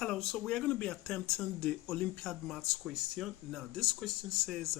Hello, so we are going to be attempting the Olympiad Maths question. Now, this question says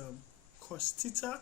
cos theta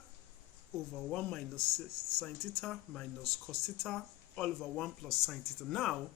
over 1 minus sin theta minus cos theta all over 1 plus sin theta. Now,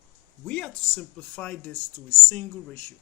we have to simplify this to a single ratio.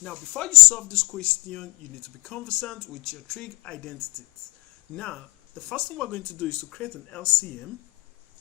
Now, before you solve this question, you need to be conversant with your trig identities. Now, the first thing we're going to do is to create an LCM.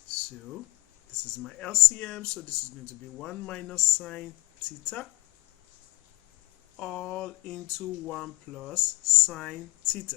So, this is my LCM. So, this is going to be 1 minus sin theta all into 1 plus sin theta.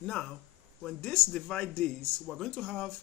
Now, when this divide this, we're going to have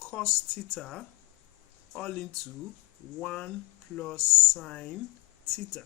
cos theta all into 1 plus sin theta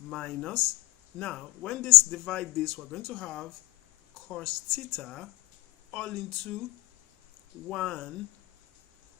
minus, now when this divide this, we're going to have cos theta all into 1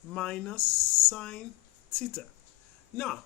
minus sin theta. Now,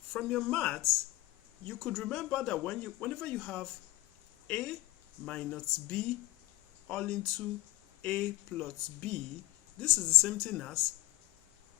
from your maths, you could remember that whenever you have a minus b all into a plus b, this is the same thing as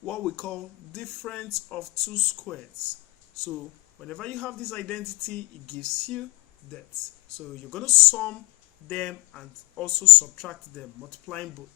what we call difference of two squares. So whenever you have this identity, it gives you that. So you're going to sum them and also subtract them, multiplying both.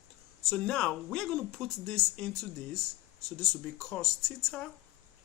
So now we're going to put this into this. So this will be cos theta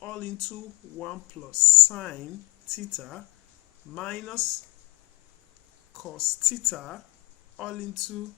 all into 1 plus sin theta minus cos theta all into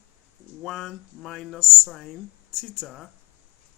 1 minus sin theta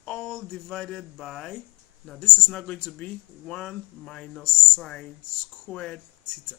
all divided by, now this is not going to be 1 minus sin squared theta.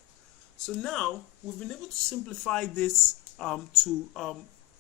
So now we've been able to simplify this to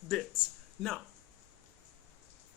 that. Now,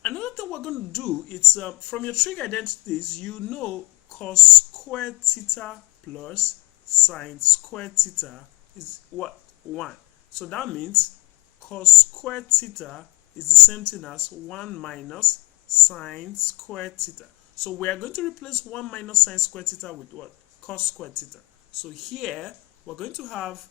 another thing we're going to do is from your trig identities, you know cos squared theta plus sin squared theta is what? 1. So that means cos squared theta is the same thing as 1 minus sin squared theta. So we are going to replace 1 minus sin squared theta with what? Cos squared theta. So here we're going to have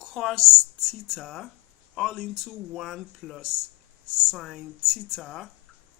cos theta all into 1 plus sin theta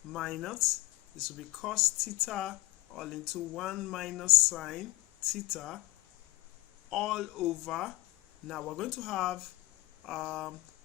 minus, this will be cos theta all into 1 minus sin theta all over, now we're going to have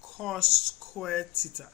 cos squared theta.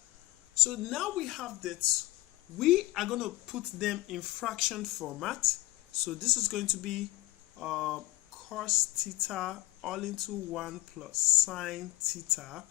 So now we have that, we are going to put them in fraction format. So this is going to be cos theta all into 1 plus sin theta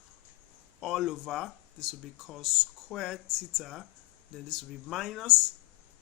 all over, this will be cos squared theta, then this will be minus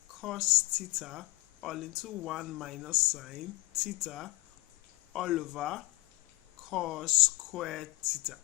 cos theta all into 1 minus sin theta all over cos squared theta.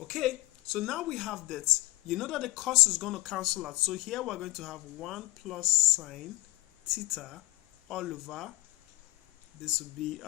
Okay, so now we have that. You know that the cos is going to cancel out. So here we're going to have 1 plus sin theta all over, this will be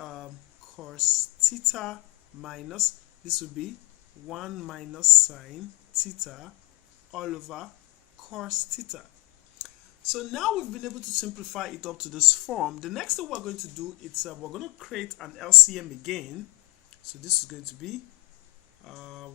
cos theta minus, this will be 1 minus sin theta all over cos theta. So now we've been able to simplify it up to this form. The next thing we're going to do is we're going to create an LCM again. So this is going to be,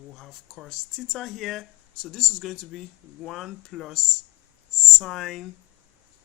we'll have cos theta here. So this is going to be 1 plus sin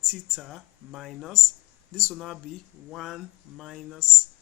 theta minus, this will now be 1 minus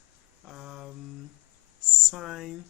sin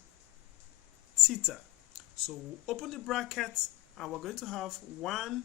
theta. So we'll open the bracket and we're going to have 1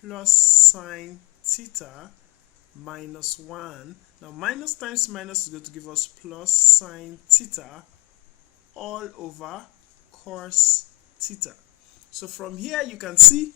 plus sin theta minus 1. Now minus times minus is going to give us plus sin theta all over cos theta. So from here you can see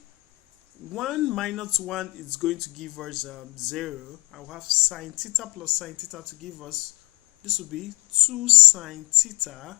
1 minus 1 is going to give us 0. I will have sin theta plus sin theta to give us, this will be 2 sin theta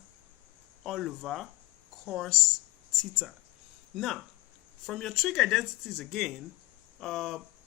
all over cos theta. Now, from your trig identities again,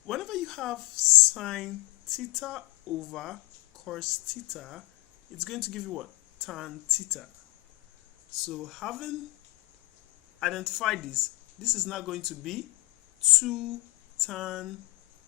whenever you have sin theta over cos theta, it's going to give you what? Tan theta. So having identified this is now going to be 2 tan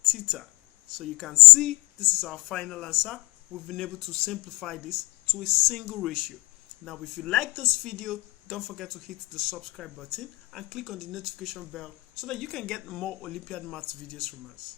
theta. So you can see this is our final answer. We've been able to simplify this to a single ratio. Now, if you like this video, don't forget to hit the subscribe button and click on the notification bell so that you can get more Olympiad Maths videos from us.